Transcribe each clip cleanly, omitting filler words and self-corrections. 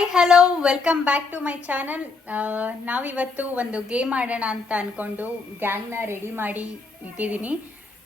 Hi hello welcome back to my channel. ನಾವಿವತ್ತು ಒಂದು game ಆಡೋಣ ಅಂತ ಅಂದ್ಕೊಂಡು ಗ್ಯಾಂಗ್ನ ರೆಡಿ ಮಾಡಿ ಇಟ್ಟಿದ್ದೀನಿ.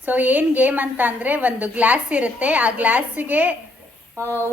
ಸೊ ಏನು ಗೇಮ್ ಅಂತ ಅಂದರೆ, ಒಂದು ಗ್ಲಾಸ್ ಇರುತ್ತೆ, ಆ ಗ್ಲಾಸಿಗೆ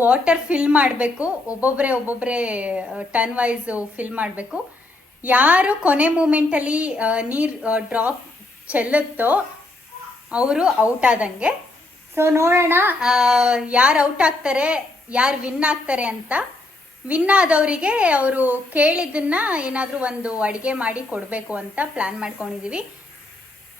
ವಾಟರ್ ಫಿಲ್ ಮಾಡಬೇಕು. ಒಬ್ಬೊಬ್ಬರೇ ಟರ್ನ್ ವೈಸ್ ಫಿಲ್ ಮಾಡಬೇಕು. ಯಾರು ಕೊನೆ ಮೂಮೆಂಟಲ್ಲಿ ನೀರು ಡ್ರಾಪ್ ಚೆಲ್ಲುತ್ತೋ ಅವರು ಔಟ್ ಆದಂಗೆ. ಸೊ ನೋಡೋಣ ಯಾರು ಔಟ್ ಆಗ್ತಾರೆ, ಯಾರು ವಿನ್ ಆಗ್ತಾರೆ ಅಂತ. ವಿನ್ ಆದವರಿಗೆ ಅವರು ಕೇಳಿದ್ದನ್ನ ಏನಾದರೂ ಒಂದು ಅಡುಗೆ ಮಾಡಿ ಕೊಡಬೇಕು ಅಂತ ಪ್ಲ್ಯಾನ್ ಮಾಡ್ಕೊಂಡಿದ್ದೀವಿ.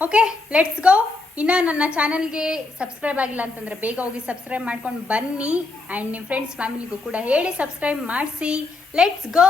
Okay, let's go. ಇನ್ನು ನನ್ನ ಚಾನಲ್ಗೆ ಸಬ್ಸ್ಕ್ರೈಬ್ ಆಗಿಲ್ಲ ಅಂತಂದರೆ ಬೇಗ ಹೋಗಿ ಸಬ್ಸ್ಕ್ರೈಬ್ ಮಾಡ್ಕೊಂಡು ಬನ್ನಿ. ಆ್ಯಂಡ್ ನಿಮ್ಮ ಫ್ರೆಂಡ್ಸ್ ಫ್ಯಾಮಿಲಿಗೂ ಕೂಡ ಹೇಳಿ ಸಬ್ಸ್ಕ್ರೈಬ್ ಮಾಡಿಸಿ. Let's go.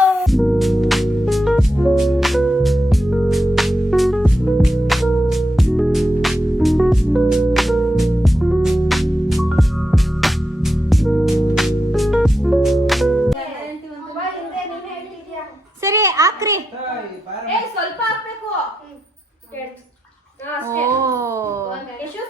ಸರಿ ಹಾಕ್ರಿ. ಸ್ವಲ್ಪ ಹಾಕ್ಬೇಕು.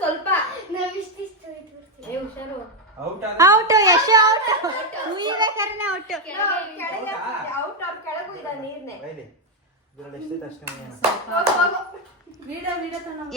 ಸ್ವಲ್ಪ ಔಟ್. ಯಶು ಔಟ್. ಉಯ್ಬೇಕಾದ್ರೆ ಔಟ್. ಕೆಳಗೂ ಇದೆ ನೀರ್ನೆ.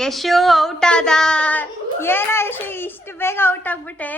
ಯಶು ಔಟ್ ಆದ. ಏನ ಯಶು ಇಷ್ಟು ಬೇಗ ಔಟ್ ಆಗ್ಬಿಟ್ಟೆ?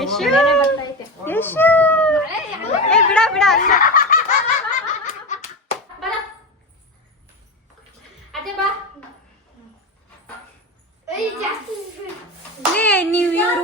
ಯಶು ಯಶು ಬಿಡ ಬಿಡ ಅಲ್ಲ. ನೀವು ಇವ್ರು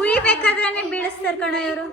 ಉಯ್ಬೇಕಾದ್ರೆ ಬೀಳಿಸ್ತಾರ ಕಣ ಇವರು.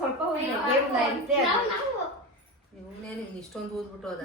ಸ್ವಲ್ಪ ಇಷ್ಟೊಂದು ಓದ್ಬಿಟ್ಟು ಹೋದ.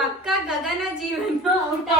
ಪಕ್ಕ ಗಗನ ಜೀವನ ಔಟ್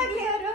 ಆಗ್ಲಿ ಅವರು.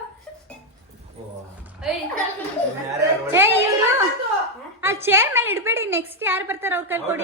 ಆ ಚೇರ್ ಮೇಲೆ ಇಡ್ಬೇಡಿ. ನೆಕ್ಸ್ಟ್ ಯಾರು ಬರ್ತಾರ ಅವ್ರ ಕೈಲಿ ಕೊಡಿ.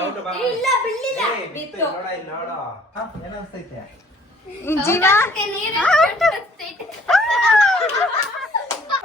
ಇಲ್ಲ ಬಿಡ್ಲಿಲ್ಲ. ಜೀವ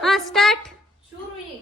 ಹಾ ಸ್ಟಾರ್ಟ್. ಮಮ್ಮಿ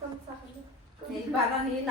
ತುಂಬಾ ಪರವಾಗಿಲ್ಲ.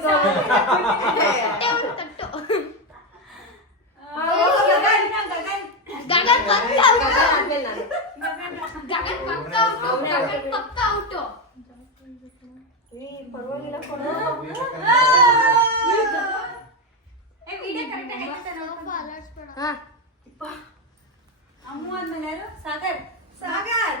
ಅಮ್ಮ ಆದ್ಮೇಲೆ ಯಾರು? ಸಾಗರ್. ಸಾಗರ್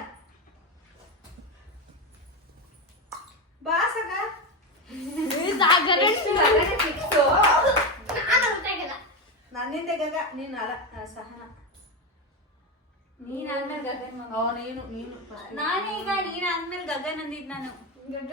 ಬಾ ಸಾಗರ್. ನನ್ನಿಂದ ಗಗ, ನೀನು ಅಲ್ಲ ಸಹನ. ನೀನ್ ಆದ್ಮೇಲೆ ಗಗನ್. ನೀನು ನಾನೀಗ ನೀನ್ ಆದ್ಮೇಲೆ ಗಗನ್ ಅಂದಿದ್ ನಾನು. ಗಗ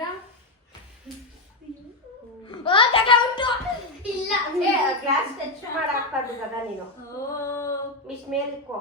ಇಲ್ಲ ಗ್ಲಾಸ್ ಟಚ್ ಮಾಡಿ ಹಾಕ್ಬಾರ್ದು ಗಗ ನೀನು. ಮಿಸ್ ಮೇಲಿಕ್ಕೋ.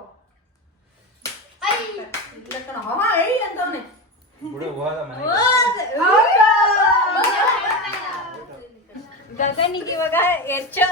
ಅಂತವನೆ ಗಗನಿಗೆ ಇವಾಗ ಹೆಚ್ಚು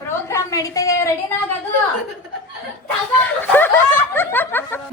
ಪ್ರೋಗ್ರಾಮ್ ನಡೀತಾ ಇದೆ. ರೆಡಿನಾ ಗಗು?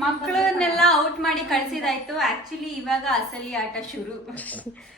ಮಕ್ಕಳನ್ನೆಲ್ಲ ಔಟ್ ಮಾಡಿ ಕಳ್ಸಿದಾಯ್ತು. ಆಕ್ಚುಲಿ ಇವಾಗ ಅಸಲಿ ಆಟ ಶುರು.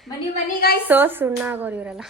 ಬನ್ನಿ ಗಾಯ್ಸ್. ಸೋ ಸುಣ್ಣ ಆಗೋರು ಇವರೆಲ್ಲ.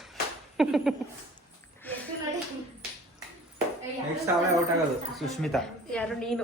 ನೆಕ್ಸ್ಟ್ ಅವಳೇ ಔಟ್ ಆಗೋದು. ಸುಷ್ಮಿತಾ. ಯಾರು? ನೀನು.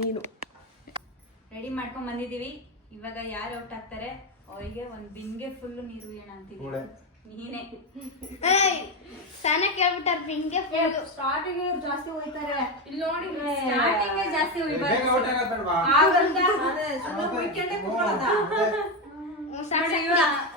ನೀನು ರೆಡಿ ಮಾಡ್ಕೊಂಡ್ ಬಂದಿದೀವಿ. ಇವಾಗ ಯಾರು ಔಟ್ ಆಗ್ತಾರೆ ಅವರಿಗೆ ಒಂದ್ ಬಿನ್ಗೆ ಫುಲ್ ನೀರು ಏನ ಅಂತಿದ್ದೀವಿ. ನೀನೇ ಸಣ್ಣ ಕೇಳ್ಬಿಟ್ಟಾರ ಬಿಂಗೆ ಫುಲ್. ಸ್ಟಾರ್ಟಿಂಗ್ ಜಾಸ್ತಿ ಹೋಯ್ತಾರೆ. ಇಲ್ಲಿ ನೋಡಿ, ಸ್ಟಾರ್ಟಿಂಗ್ ಜಾಸ್ತಿ ಹೋಯ್ಬಾರ್ದು.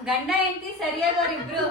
ಗಂಡ ಹೆಂಡತಿ ಸರಿಯಾದವ್ರಿಬ್ರು.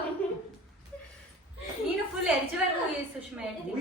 ನೀನು ಫುಲ್ ಎರ್ಜುವರೆಗೂ ಸುಷ್ಮಾ ಹೇಳ್ತೀನಿ.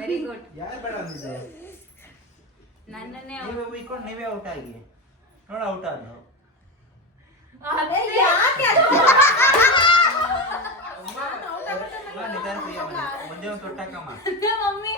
Very good. ನನ್ನನ್ನೇ ನೀವೇ ಔಟ್ ಆಗಿ ನೋಡ. ಔಟ್ ಆದ್ರು ಮುಂದೆ ಒಂದು ತೊಟ್ಟಾಕಮ್ಮ ಮಮ್ಮಿ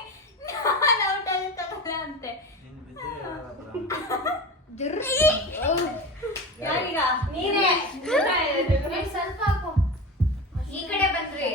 ನಾನು ಔಟ್ ಆಗಿತ್ತಲ್ಲ ಅಂತೆ. ನೀನು ಬಿದ್ದರೆ ಹೇಳಲ್ಲ. ಯಾರೀಗ? ನೀನೇ ಸ್ವಲ್ಪ ಹಾಕು. ಈ ಕಡೆ ಬಂದ್ರಿ.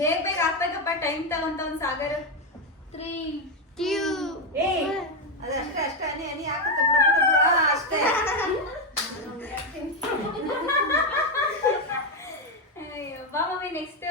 ಬೇಗ ಬೇಗ ಹಾಕ್ಬೇಕಪ್ಪ, ಟೈಮ್ ತಗೊಂತ ಒಂದ್ ಸಾಗರ. 3, 2, ಏಯ್ ಅದಷ್ಟೇ ಅಷ್ಟೇ ಅನಿ ಅನಿ ಹಾಕತ್ತೆ ಬಿಡು ಬಿಡು ಬಿಡು. ಅಷ್ಟೇ ಅಯ್ಯೋ, ಬಾ ಮಮ್ಮಿ ನೆಕ್ಸ್ಟ್.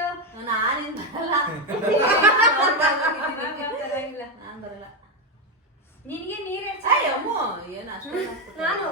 ನಾನೇನ್ ಬರಲ್ಲ ಪರವಾಗಿಲ್ಲ. ನಾನ್ ಬರಲ್ಲ. ನಿನ್ಗೆ ನೀರ್ ಏಯ್ ಅಮ್ಮು ಏನು ಅಷ್ಟೇ ನಾನು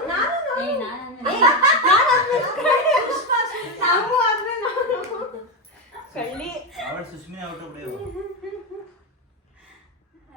ಕಳ್ಳಿ ಅವಳು ಸುಷ್ಮಿನ ಔಟ್ ಬಿಡಿ.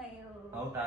ಅಯ್ಯೋ ಔಟ್ ಬಾ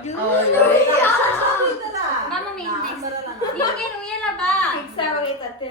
ಮಮ್ಮಿ ನಾನ್ next. ಬರಲ್ಲ. ನಿನ್ಗೇನು ಉಯ್ಯಲ್ಲ, ಬಾ. ಫಿಕ್ಸ್ ಆಗೋಗೈತತ್ತೆ.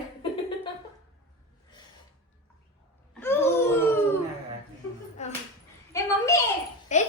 ಏ ಮಮ್ಮಿ, ಏಯ್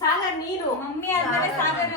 ಸಾಗರ್ ನೀನು. ಮಮ್ಮಿ ಆದ್ಮೇಲೆ ಸಾಗರ್.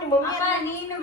ನಿಮ್ಮ ಮಮ್ಮಿ ಅಪ್ಪ, ನೀನು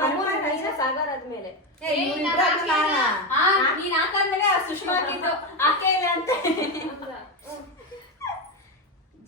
ಸಾಗರ್ ಆದ್ಮೇಲೆ ನೀನ್ ಹಾಕಾದ್ಮೇಲೆ ಸುಷ್ಮಾ ಹಾಕಿದ್ದು ಹಾಕೇ ಇಲ್ಲ ಅಂತ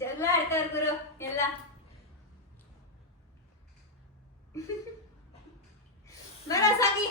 ಜಗಳ ಆಡ್ತಾ ಇರ್ತಾರು ಎಲ್ಲ. ಬರ ಸಾಗಿ.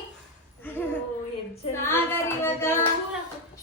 ಸಾಗರ್ ಇವಾಗ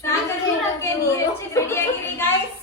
ಸಾಗರ್ ಇರೋಕೆ ನೀರ್ ಹೆಚ್ಚಿಗೆ ರೆಡಿ ಆಗಿರಿ ಗಾಯ್ಸ್.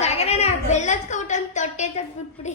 ಸಾಗರನ ಬೆಳ್ಳಚ್ಕೊಬಿಟ್ಟು ಅಂತ ತೊಟ್ಟೆ ತಟ್ಬಿಟ್ಬಿಡಿ.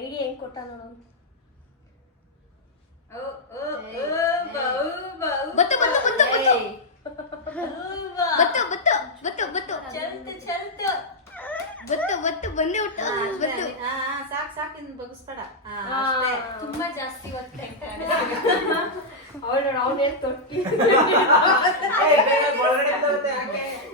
ಐಡಿಯಾ ಹೆಂಗ್ ಕೊಟ್ಟ ನೋಡು. ಬತ್ತು ಬತ್ತು ಬತ್ತು ಬತ್ತು ಬತ್ತು ಬತ್ತು ಬತ್ತು ಚಲ್ತು ಚಲ್ತು. ಬತ್ತು ಬತ್ತು ಬಂದೇ ಬಿಟ್ಟು ಬತ್ತು. ಸಾಕ್ ಸಾಕ್ ಇನ್ ಬಗ್ಸ್ಬೇಡ. ಅಷ್ಟೇ. ತುಂಬಾ ಜಾಸ್ತಿ ಒತ್ತು ಇರ್ತಾರೆ. ಅವಳು ನೋಡು ಅವನೇ ತೊಟ್ಟಿ.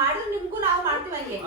ಮಾಡಿದ್ರೆ ನಿಮ್ಗೂ ನಾವು ಮಾಡ್ತೀವಿ ಹಂಗೆ.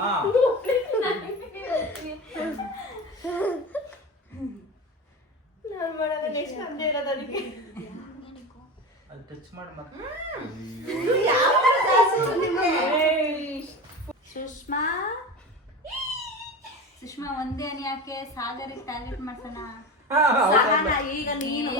ನಾನು ಮಾಡೋದು ನೆಕ್ಸ್ಟ್ ಅಂದೇ ಇರೋದು ಅದಕ್ಕೆ. ಟಚ್ ಮಾಡಿ ಮತ್ತೆ ಯಾವ ತರ ಜಾಸ್ತಿ ನಿಮ್ಗೆ? ಸುಷ್ಮಾ ಸುಷ್ಮಾ ಒಂದೇ ಅನಿ ಯಾಕೆ ಸಾಗರಿಗೆ ಟಾರ್ಗೆಟ್ ಮಾಡ್ಸೋಣ. ಸಹನ, ಈಗ ನೀನು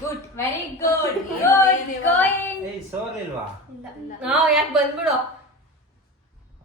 good, very good, good going. ಏಯ್ ಸೋರ್ ಇಲ್ವಾ? ನಾವು ಯಾಕೆ ಬಂದ್ಬಿಡು.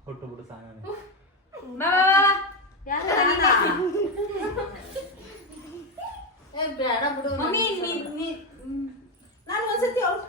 ಹುಟ್ಟು ಬಿಡು ಸಾಂಗ್. ಬಾ ಏ ಬೇಡ ಬಿಡು. ಮಮ್ಮಿ ನಾನು ಒಂದ್ಸತಿ ಅವ್ರು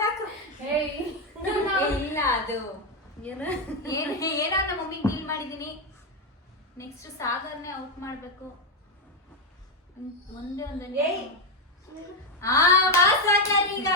ಹಾಕು. ಇಲ್ಲ ಅದು ಏನೋ ನಮ್ಮ ಮಮ್ಮಿ ಡೀಲ್ ಮಾಡಿದೀನಿ. ನೆಕ್ಸ್ಟ್ ಸಾಗರ್ನೇ ಔಟ್ ಮಾಡ್ಬೇಕು. ಒಂದೇ ಒಂದೇ. ಬಾ ಸಾಗರ್, ಈಗ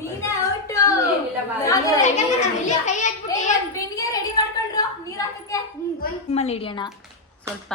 ನೀನೇ ಔಟ್. ಏನಿಲ್ಲ ಕೈ ಹಾಕ್ಬಿಟ್ಟು ಬಿನ್ಗೆ ರೆಡಿ ಮಾಡ್ಕೊಂಡ್ರು ನೀರ್ ಹಾಕಕ್ಕೆ. ನಿಮ್ಮಲ್ಲಿ ಹಿಡಿಯೋಣ ಸ್ವಲ್ಪ.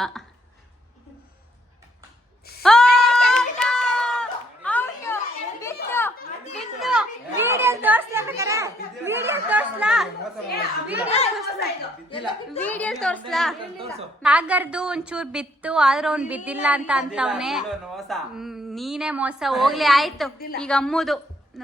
ವಿಡಿಯೋ ತೋರ್ಸ್ಲಾ? ಸಾಗರ್ದು ಒಂಚೂರ್ ಬಿತ್ತು ಆದ್ರೆ ಅವ್ನ್ ಬಿದ್ದಿಲ್ಲ ಅಂತ ಅಂತವ್ನೆ. ನೀನೇ ಮೋಸ. ಹೋಗ್ಲಿ ಆಯ್ತು, ಈಗ ಅಮ್ಮುದು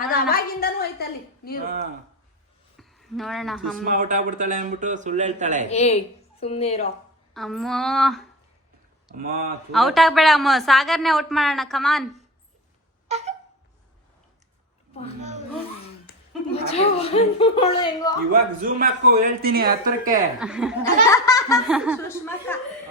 ಅವಾಗಿಂದನೂ ಐತಲ್ಲಿ ನೀರು. ನೋಡೋಣ. ಸುಷ್ಮಾ ಔಟ್ ಆಗ್ಬಿಡ್ತಾಳೆ ಅಂದ್ಬಿಟ್ಟು ಸುಳ್ಳು ಹೇಳ್ತಾಳೆ. ಏಯ್ ಸುಮ್ನೆ ಇರೋ. ಅಮ್ಮ ಅಮ್ಮ ಔಟ್ ಆಗ್ಬೇಡ ಅಮ್ಮ, ಸಾಗರ್ನೇ ಔಟ್ ಮಾಡೋಣ. ಕಮಾನ್. ಇವಾಗ ಝೂಮ್ ಹಾಕು ಹೇಳ್ತೀನಿ ಹತ್ರಕ್ಕೆ.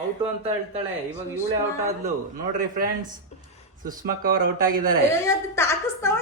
ಔಟ್ ಅಂತ ಹೇಳ್ತಾಳೆ. ಇವಾಗ ಇವಳೇ ಔಟ್ ಆದ್ಲು ನೋಡ್ರಿ ಫ್ರೆಂಡ್ಸ್. ಸುಷ್ಮಕ್ಕ ಅವ್ರು ಔಟ್ ಆಗಿದ್ದಾರೆ.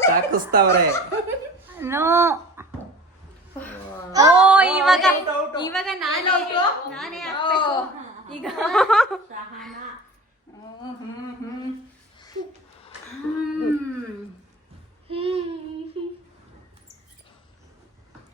ತಾಕಿಸ್ತಾವ್ರೆ. ನೋ. ಓ ಇವಾಗ ಇವಾಗ ನಾನೇ ಹಾಕ್ಬೇಕು ಈಗ.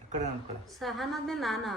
ಆ ಕಡೆ ನೋಡ್ಕೊಳ. ಸಹನಾದ್ಮೇಲೆ ನಾನಾ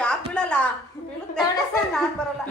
ಯಾಕೆ ಬಿಡಲ್ಲ? ನಾನ್ ಬರಲ್ಲ.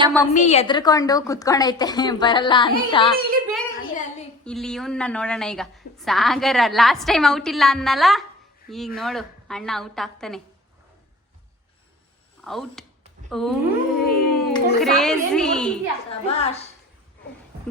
ನಮ್ಮ ಮಮ್ಮಿ ಎದ್ರಕೊಂಡು ಕುತ್ಕೊಂಡೈತೆ ಬರಲ್ಲ ಅಂತ. ಇಲ್ಲಿ ಇವನ್ನ ನೋಡೋಣ ಈಗ. ಸಾಗರ ಲಾಸ್ಟ್ ಟೈಮ್ ಔಟ್ ಇಲ್ಲ ಅನ್ನಲ್ಲ, ಈಗ ನೋಡು ಅಣ್ಣ ಔಟ್ ಆಗ್ತಾನೆ. ಔಟ್. Oh crazy. ಶಬಾಷ್.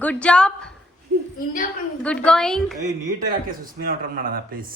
ಗುಡ್ ಜಾಬ್, ಹಿಂದೆ ಹೋಗ್ಕೊಂಡು ಗುಡ್ ಗೋಯಿಂಗ್. ನೀಟಾಗಿ ಹಾಕಿ ಸುಸ್ಮಿನ ಔಟ್ ಮಾಡೋಣ ಪ್ಲೀಸ್.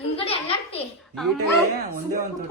ಹಿಂದ್ಗಡೆ ಅಲ್ಲಾಡ್ತಿ. ನೀಟಾಗಿ ಒಂದೇ ಒಂದು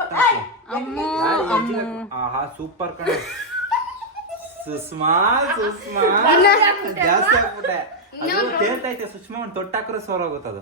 ಆಹಾ ಸೂಪರ್ ಕಣ ಸುಷ್ಮಾ ಜಾಸ್ತಿ ಆಗ್ಬಿಟ್ಟೆ. ಅದು ತೇಲ್ತೈತೆ ಸುಷ್ಮಾ, ಒಂದು ತೊಟ್ಟಾಕ್ರೆ ಸೋರೋಗುತ್ತದು.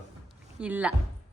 ಇಲ್ಲ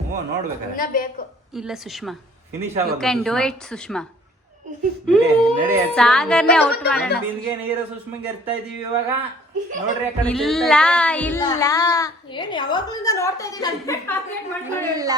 ಹ್ಞೂ ನೋಡ್ಬೇಕಾರೆ ಇನ್ನ ಬೇಕು. ಇಲ್ಲ ಸುಷ್ಮಾ, ಫಿನಿಶ್ ಯು ಆಗೋದು. Can do it Sushma. ನಡಿ ಸಾಗರ್ನೇ ಔಟ್ ಮಾಡೋಣ. ಬಿಂದಿಗೆ ನೀರು ಸುಷ್ಮಿಗೆ ಎರ್ತಾ ಇದೀವಿ ಇವಾಗ. ನೋಡ್ರಿ ಆ ಕಡೆ ಇಲ್ಲ ಇಲ್ಲ ಏನ್ ಯಾವಾಗ್ಲಿಂದ ನೋಡ್ತಾ ಇದ್ದೀನಿ ಇಲ್ಲ,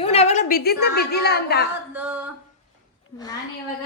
ಇವ್ನು ಯಾವಾಗಲೂ ಬಿದ್ದಿದ್ದ ಬಿದ್ದಿಲ್ಲ ಅಂತ. ನಾನು ಇವಾಗ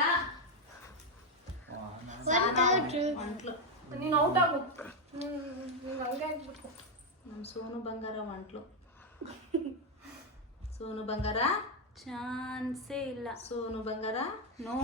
ನೀನ್ ಔಟ್ ಆಗು. ನಮ್ ಸೋನು ಬಂಗಾರ ಮಂಟ್ಲು. ಸೋನು ಬಂಗಾರ, ಚಾನ್ಸೇ ಇಲ್ಲ. ಸೋನು ಬಂಗಾರ. ನೋ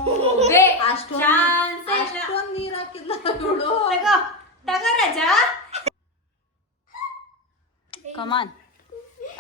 ಅಷ್ಟೊಂದ್ ನೀರ್ ಹಾಕಿಲ್ಲ ಇವಳು. ಕಮಾನ್,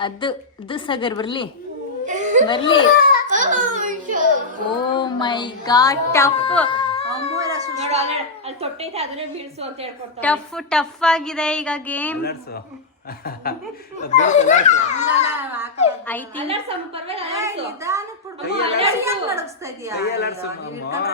ಅದು ಸಾಗರ್ ಬರ್ಲಿ ಬರ್ಲಿ. ಓ ಮೈ ಗಾಡ್, ಟಫ್ ಅಲ್ಲಿ ತೊಟ್ಟೈತೆ ಅದನ್ನೇ ಬೀಳ್ಸು ಅಂತ ಹೇಳ್ಕೊಡ್ತಾರೆ. ಟಫ್ ಟಫ್ ಆಗಿದೆ ಈಗ ಗೇಮ್. ಅಲ್ಲಾಡ್ಸು. ಐ ಥಿಂಕ್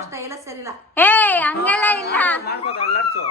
ಸ್ಟೈಲ ಸರಿಲ್ಲ. ಏ ಹಂಗೆಲ್ಲ ಇಲ್ಲ. ಮಾಡ್ಬೋದು, ಅಲ್ಲಾಡ್ಸು.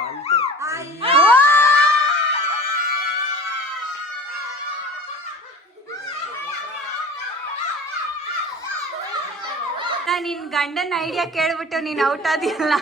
ನಿನ್ ಗಂಡನ ಐಡಿಯಾ ಕೇಳ್ಬಿಟ್ಟು ನೀನ್ ಔಟ್ ಆದಿಲ್ಲ.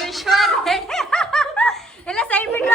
ವಿಶ್ವರ್ ಎಲ್ಲ ಸೈಡ್ ಬಿಟ್ರ,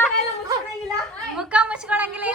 ಮುಖ ಮುಚ್ಕೊಳಂಗಿಲ್ಲ.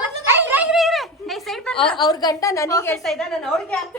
ಸೈಡ್ ಅವ್ರ ಗಂಟ ನನಗೆ ಹೇಳ್ತಾ ಇದ್ದ, ನಾನು ಅವಳಿಗೆ ಆಗ್ತಾ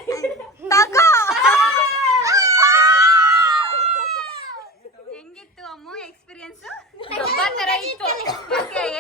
ಹೆಂಗಿತ್ತು ಅಮ್ಮು ಎಕ್ಸ್ಪೀರಿಯನ್ಸ್?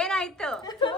ಏನಾಯ್ತು?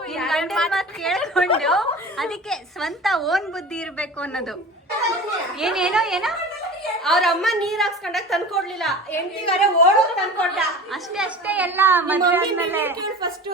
ನಿನ್ ಗಂಡನ್ ಮಾತ್ ಕೇಳ್ಕೊಂಡು ಅದಕ್ಕೆ ಸ್ವಂತ ಓನ್ ಬುದ್ಧಿ ಇರ್ಬೇಕು ಅನ್ನೋದು. ಏನೇನೋ ಏನೋ ಅವ್ರ ಅಮ್ಮ ನೀರ್ ಹಾಕ್ಸ್ಕೊಂಡಾಗ ತಂದ್ಕೊಡ್ಲಿಲ್ಲ, ಎಂಟಿಗಾರೆ ಓಡೋಗ್ ತಂದ್ಕೊಟ್ಟ. ಅಷ್ಟೇ ಅಷ್ಟೇ ಎಲ್ಲ ಮದ್ವೆ ಆದ್ಮೇಲೆ. ಫಸ್ಟ್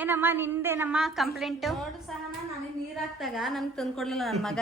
ಏನಮ್ಮ ನಿಂದೇನಮ್ಮ ಕಂಪ್ಲೇಂಟ್? ನೋಡು ಸಹ ನನಗೆ ನೀರ್ ಹಾಕ್ದಾಗ ನನ್ಗೆ ತಂದ್ಕೊಡ್ಲಿಲ್ಲ ನನ್ ಮಗ.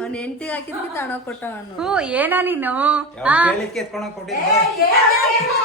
ಅವ್ನ ಹೆಂಡತಿಗೆ ಹಾಕಿದ್ವಿ ತಗೊಂಡೋಗ್ ಕೊಟ್ಟ ಅವನು. ಹ್ಞೂ ಏನೋ ನೀನು ಕೇಳಿದ್ಕೆ ಎತ್ಕೊಂಡೋಗ್ ಕೊಟ್ಟಿದ್ದೆ.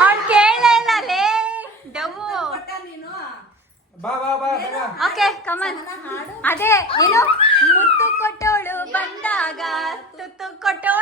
ಅವ್ನು ಕೇಳಲೇ ಇಲ್ಲ ಲೇ ಡವು. ನೀನು ಬಾ ಬಾ ಬಾ ಬಾ. Okay come on. ಅದೇ ಏನು, ಮುತ್ತು ಕೊಟ್ಟೋಳು ಬಂದಾಗ ತುತ್ತು ಕೊಟ್ಟೋಳ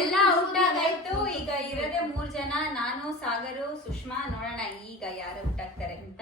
ಎಲ್ಲ ಔಟ್ ಆಗಾಯ್ತು. ಈಗ ಇರೋದೇ 3 ಜನ, ನಾನು, ಸಾಗರು, ಸುಷ್ಮಾ. ನೋಡೋಣ ಈಗ ಯಾರು ಔಟ್ ಆಗ್ತಾರೆ ಅಂತ.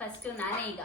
ಫಸ್ಟ್ ನಾನೇ ಈಗ.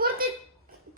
ಪೂರ್ತಿ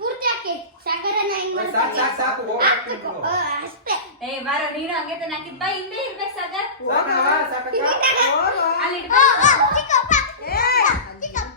ಪೂರ್ತಿ ಹಾಕಿ ಸಾಗರನ ಹೆಂಗ್ ಸಾಕು ಸಾಕು ಸಾಕು ಹಾಕ್ಬೇಕು. ಅಷ್ಟೇ. ಏ ಬಾರೋ, ನೀನು ಹಂಗೆ ತಾನೆ ಹಾಕಿದ್. ಬಾ ಹಿಂದೆ ಇರ್ಬೇಕು ಸಾಗರ್. ಅಲ್ಲಿ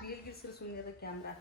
ಬೀಳ್ಗಿಡ್ಸಿರು ಸುಮ್ಮನೆ ಕ್ಯಾಮ್ರಾ.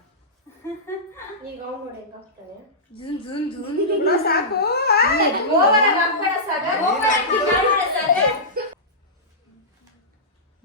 ಈಗ ಅವ್ನು ನೋಡಿ ಹೆಂಗ್ ಹಾಕ್ತಾನೆ. ಜೂನ್ ಜೂನ್ ಜೂನ್ ಸಾಕು.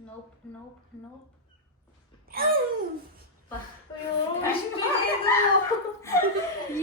ನೋಪ್ ನೋಪ್ ನೋಪ್.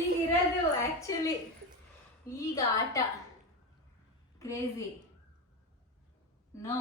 ಈಗಿರೋದು ಆಕ್ಚುಲಿ ಈಗ ಆಟ ಕ್ರೇಜಿ. No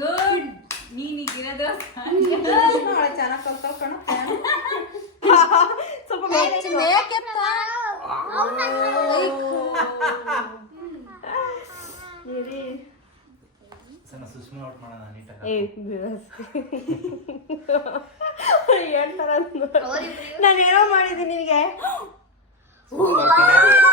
good. ನೀನೀಗಿರೋದು ಚೆನ್ನಾಗಿ ಕಲ್ತ್ಕೊಳ್ಕಣ. ಸ್ವಲ್ಪ ಸುಷ್ಮಾ ಔಟ್ ಮಾಡೋಣ ನೀಟಾಗಿ. ಹೇಳ್ತಾರ ನಾನೇನೋ ಮಾಡಿದ್ದೀನಿ ನಿನಗೆ.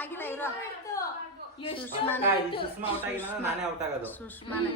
ಆಗಿಲ್ಲ ಇರೋ. ಸುಷ್ಮಾ ಔಟ್ ಆಗಿಲ್ಲ ಅಂದ್ರೆ ನಾನೇ ಔಟ್ ಆಗೋದು. ಸುಷ್ಮಾನೆ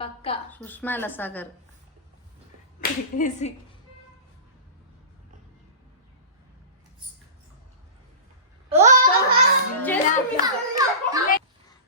ಪಕ್ಕ. ಸುಷ್ಮಾ ಇಲ್ಲ ಸಾಗರ್.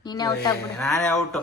ನೀನೇ ಔಟ್ ಆಗ್ಬಿಡು. ನಾನೇ ಔಟ್.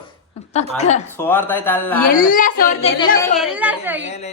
ಸೋರ್ತಾಯ್ತಲ್ಲ. ಎಲ್ಲ ಸೋರ್ತೈತೆ ಎಲ್ಲ.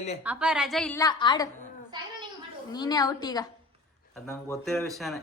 ಇಲ್ಲಿ ಅಪ್ಪ ರಜಾ ಇಲ್ಲ, ಆಡು. ನೀನೇ ಔಟ್ ಈಗ. ಅದ್ ನಂಗೆ ಗೊತ್ತಿರೋ ವಿಷಯನೇ.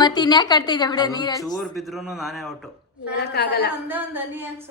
ಮತ್ತೆ ಇನ್ಯಾಕೆ ಆಡ್ತಿದ್ದೆ ಬಿಡು ನೀರು. ಚೂರ್ ಬಿದ್ರೂನು ನಾನೇ ಔಟ್. ಹೇಳಕ್ಕಾಗಲ್ಲ. ಒಂದೇ ಒಂದು ಹನಿ ಹಾಕ್ಸ.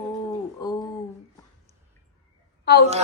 ಓ ಓ ಔಟ್.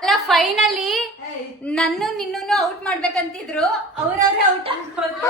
ಅಲ್ಲ ಫೈನಲಿ ನನ್ನ ನಿನ್ನೂ ಔಟ್ ಮಾಡ್ಬೇಕಂತಿದ್ರು, ಅವ್ರವ್ರೆ ಔಟ್ ಆಗ್ಬೋದು.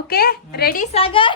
Okay ready Sagar?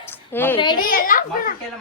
ರೆಡಿ ಎಲ್ಲ ಮಕ್ಕಳೆಲ್ಲ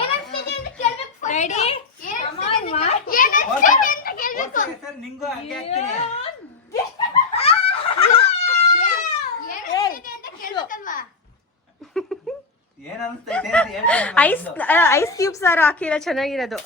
ಏನಾಗ್ತಿದೆ ಅಂತ ಕೇಳ್ಬೇಕು. ರೆಡಿ? ಏನಾಗ್ತಿದೆ ಅಂತ ಕೇಳ್ಬೇಕು. ನಿಂಗೂ ಹಂಗೆ ಹಾಕ್ತೀನಿ. ಐಸ್ ಕ್ಯೂಬ್ಸ್ ಆರು ಹಾಕಿರೋ ಚೆನ್ನಾಗಿರೋದು.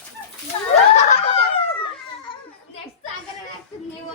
ನೆಕ್ಸ್ಟ್ ಸಾಗರನ ಹಾಕ್ತೀನಿ ನೀವು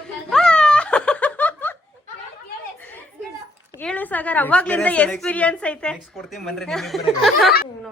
ಹೇಳು ಸಾಗರ್, ಅವಾಗ್ಲಿಂದ ಎಕ್ಸ್ಪೀರಿಯನ್ಸ್ ಐತೆ.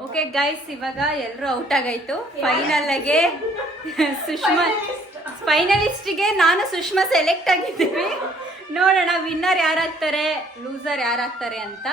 ಓಕೆ ಗೈಸ್, ಇವಾಗ ಎಲ್ಲರೂ ಔಟ್ ಆಗಾಯ್ತು. ಫೈನಲ್ ಆಗಿ ಸುಷ್ಮಾ ಫೈನಲಿಸ್ಟ್ಗೆ ನಾನು ಸುಷ್ಮಾ ಸೆಲೆಕ್ಟ್ ಆಗಿದ್ದೀವಿ. ನೋಡೋಣ ವಿನ್ನರ್ ಯಾರಾಗ್ತಾರೆ, ಲೂಸರ್ ಯಾರಾಗ್ತಾರೆ ಅಂತ.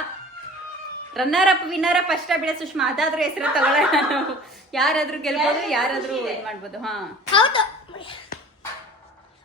ರನ್ನರ್ ಅಪ್ ವಿನ್ನರ್ ಅಪ್ ಅಷ್ಟ ಬಿಡ ಸುಷ್ಮಾ, ಅದಾದ್ರೂ ಹೆಸರು ತಗೊಳ್ಳೋಣ ನಾವು. ಯಾರಾದ್ರೂ ಗೆಲ್ಬೋದು, ಯಾರಾದ್ರೂ ಇದು ಮಾಡ್ಬೋದು. ಹಾ ಹೌದು.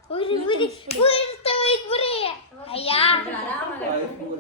ಉರಿ ಉರಿ ಉರಿರ್ತವೆ ಇದ್ಬುರಿ. ಅಯ್ಯ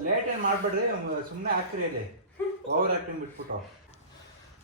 ಲೇಟ್ ಏನ್ ಮಾಡ್ಬೇಡ್ರಿ, ಸುಮ್ನೆ ಹಾಕ್ರಿ ಅಲ್ಲಿ. ಓವರ್ ಆಕ್ಟಿಂಗ್ ಬಿಟ್ಬಿಟ್ಟು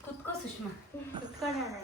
ಕುತ್ಕೋ ಸುಷ್ಮಾ, ಕುತ್ಕೊಳ್ಳೋಣ.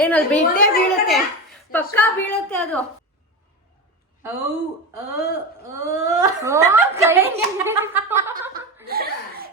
ಏನದು ಬಿಟ್ಟೇ ಬೀಳುತ್ತೆ, ಪಕ್ಕಾ ಬೀಳುತ್ತೆ ಅದು.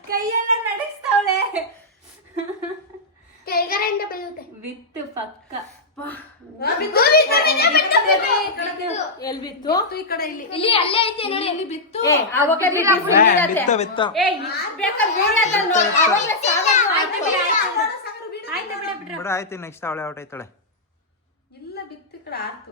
ಕೈಯನ್ನ ನಡೆಸ್ತಾವಳೆ. ಕೆಳಗಡೆಯಿಂದ ಬೀಳುತ್ತೆ. ವಿತ್ತು ಪಕ್ಕ. ಎಲ್ ಬಿತ್ತು? ಈ ಕಡೆ ಇಲ್ಲಿ ಇಲ್ಲಿ ಅಲ್ಲೇ ಐತೆ ನೋಡಿ. ಇಲ್ಲಿ ಬಿತ್ತು. ಅವಾಗ ಬಿತ್ತು ಬಿತ್ತು. ಬಿಡ ಆಯ್ತು, ನೆಕ್ಸ್ಟ್ ಅವಳೆ ಔಟ್ ಆಯ್ತಾಳೆ. ಇಲ್ಲ ಬಿತ್ತು, ಈ ಕಡೆ ಆರ್ತು.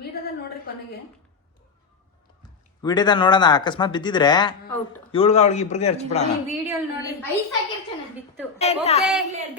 ವಿಡಿಯೋದಲ್ಲಿ ನೋಡ್ರಿ ಕೊನೆಗೆ. ವಿಡಿಯೋದಲ್ಲಿ ನೋಡೋಣ, ಅಕಸ್ಮಾತ್ ಬಿದ್ದಿದ್ರೆ ಇವಳಿಗೆ ಅವಳಿಗೆ ಇಬ್ರಿಗೆ ಹರ್ಚ್ಬಿಡೋಣ. ವಿಡಿಯೋ ನೋಡಿ ಐಸ್ ಹಾಕಿರ್ತಾನೆ. ಬಿತ್ತು. ಓಕೆ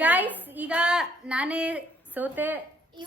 ಗೈಸ್, ಈಗ ನಾನೇ ಸೋತೆ,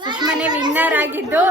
ಸುಷ್ಮನೆ ವಿನ್ನರ್ ಆಗಿದ್ದು.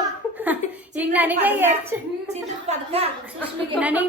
ಈಗ ನನಗೆ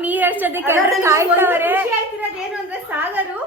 ನೀರ್ ಹರ್ಸೋದಕ್ಕೆ ಕಾಯ್ತವ್ರೆ. ಏನು ಅಂದ್ರೆ ಸಾಗರು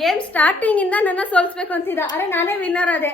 ಗೇಮ್ ಸ್ಟಾರ್ಟಿಂಗ್ ಇಂದ ನನ್ನ ಸೋಲ್ಸ್ಬೇಕು ಅಂತಿದ್ದ, ಅರೆ ನಾನೇ ವಿನ್ನರ್ ಅದೇ.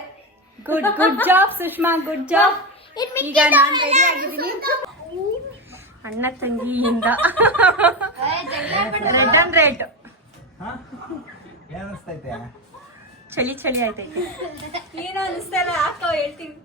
Good good job Sushma, good job. ಈಗ ನಾನು ರೆಡಿ ಆಗಿದ್ದೀನಿ. ಅಣ್ಣ ತಂಗಿಯಿಂದ ರೆಡ್ ಅಂಡ್ ರೆಡ್. ಏನ್ ಅನಿಸ್ತೈತೆ? ಚಳಿ ಚಳಿ ಆಯ್ತೈತೆ. ಏನು ಅನಿಸ್ತಾ ಇಲ್ಲ, ಹಾಕೋ ಹೇಳ್ತೀನಿ.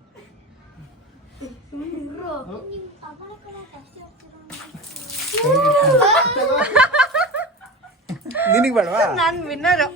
ನಿನಗ್ ಬೇಡವಾ? ನಾನ್ ವಿನ್ನರು.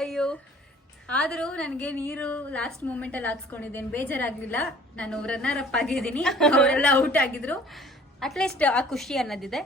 ಅಯ್ಯೋ, ಆದ್ರೂ ನನಗೆ ನೀರು ಲಾಸ್ಟ್ ಮೂಮೆಂಟ್ ಅಲ್ಲಿ ಹಾಕ್ಸ್ಕೊಂಡಿದ್ದೇನೆ, ಬೇಜಾರಾಗ್ಲಿಲ್ಲ. ನಾನು ರನ್ನರ್ ಅಪ್ ಆಗಿದ್ದೀನಿ, ಅವರೆಲ್ಲ ಔಟ್ ಆಗಿದ್ರು. ಅಟ್ಲೀಸ್ಟ್ ಆ ಖುಷಿ ಅನ್ನೋದಿದೆ.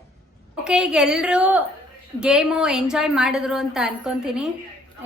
ಓಕೆ, ಈಗ ಎಲ್ರು ಗೇಮು ಎಂಜಾಯ್ ಮಾಡಿದ್ರು ಅಂತ ಅನ್ಕೊಂತೀನಿ.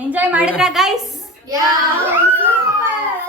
ಎಂಜಾಯ್ ಮಾಡಿದ್ರಾ ಗೈಸ್?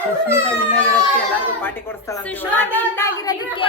ಸುಷ್ಮಿತಾ ವಿನ್ನರ್ ಇರೋದಕ್ಕೆ ಎಲ್ಲರಿಗೂ ಪಾರ್ಟಿ ಕೊಡಿಸ್ತಾಳ ಅಂತ ಸುಷ್ಮಾ win ಆಗಿರೋದಕ್ಕೆ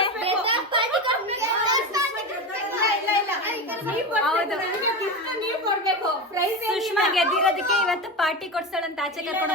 ಸುಷ್ಮಾ ಗೆದ್ದಿರೋದಕ್ಕೆ ಇವತ್ತು ಪಾರ್ಟಿ ಕೊಡ್ಸಾಳಂತ, ಆಚೆ ಕರ್ಕೊಂಡು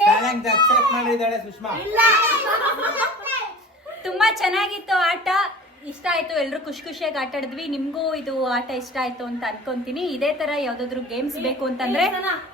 ಚಾಲೆಂಜ್ ಅಕ್ಸೆಪ್ಟ್ ಮಾಡಿದ್ದಾಳೆ ಸುಷ್ಮಾ. ತುಂಬಾ ಚೆನ್ನಾಗಿತ್ತು ಆಟ, ಇಷ್ಟ ಆಯ್ತು. ಎಲ್ರು ಖುಷಿ ಖುಷಿಯಾಗಿ ಆಟ ಆಡಿದ್ವಿ. ನಿಮ್ಗೂ ಇದು ಆಟ ಇಷ್ಟ ಆಯ್ತು ಅಂತ ಅನ್ಕೊಂತೀನಿ. ಇದೇ ತರ ಯಾವ್ದಾದ್ರು ಗೇಮ್ಸ್ ಬೇಕು ಅಂತಂದ್ರೆ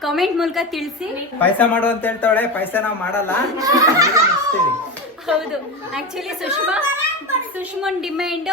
ಕಾಮೆಂಟ್ ಮೂಲಕ ತಿಳಿಸಿ. ಪಾಯಸ ಮಾಡು ಅಂತ ಹೇಳ್ತಾವಳೆ, ಪಾಯಸ ನಾವು ಮಾಡಲ್ಲ. ಹೌದು, ಆಕ್ಚುಲಿ ಸುಷ್ಮನ್ ಡಿಮ್ಯಾಂಡ್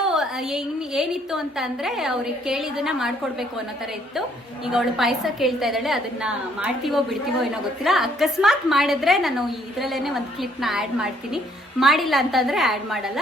ಏನಿತ್ತು ಅಂತ ಅಂದ್ರೆ ಅವ್ರಿಗೆ ಕೇಳಿದನ್ನ ಮಾಡ್ಕೊಡ್ಬೇಕು ಅನ್ನೋ ತರ ಇತ್ತು. ಈಗ ಅವಳು ಪಾಯಸ ಕೇಳ್ತಾ ಇದ್ದಾಳೆ, ಅದನ್ನ ಮಾಡ್ತೀವೋ ಬಿಡ್ತೀವೋ ಏನೋ ಗೊತ್ತಿಲ್ಲ. ಅಕಸ್ಮಾತ್ ಮಾಡಿದ್ರೆ ನಾನು ಇದ್ರಲ್ಲೇನೆ ಒಂದು ಕ್ಲಿಪ್ನ ಆ್ಯಡ್ ಮಾಡ್ತೀನಿ, ಮಾಡಿಲ್ಲ ಅಂತಂದ್ರೆ ಆ್ಯಡ್ ಮಾಡಲ್ಲ.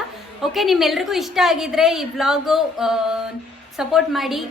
ಓಕೆ, ನಿಮ್ಮೆಲ್ರಿಗೂ ಇಷ್ಟ ಆಗಿದ್ರೆ ಈ ವ್ಲಾಗು ಸಪೋರ್ಟ್ ಮಾಡಿ,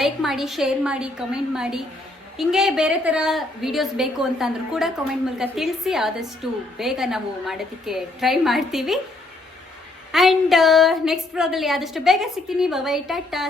ಲೈಕ್ ಮಾಡಿ, ಶೇರ್ ಮಾಡಿ, ಕಮೆಂಟ್ ಮಾಡಿ. ಹಿಂಗೆ ಬೇರೆ ಥರ ವಿಡಿಯೋಸ್ ಬೇಕು ಅಂತಂದ್ರೂ ಕೂಡ ಕಾಮೆಂಟ್ ಮೂಲಕ ತಿಳಿಸಿ. ಆದಷ್ಟು ಬೇಗ ನಾವು ಮಾಡೋದಕ್ಕೆ ಟ್ರೈ ಮಾಡ್ತೀವಿ. ಆ್ಯಂಡ್ ನೆಕ್ಸ್ಟ್ ವ್ಲಾಗಲ್ಲಿ ಆದಷ್ಟು ಬೇಗ ಸಿಗ್ತೀನಿ. Bye bye, Tata.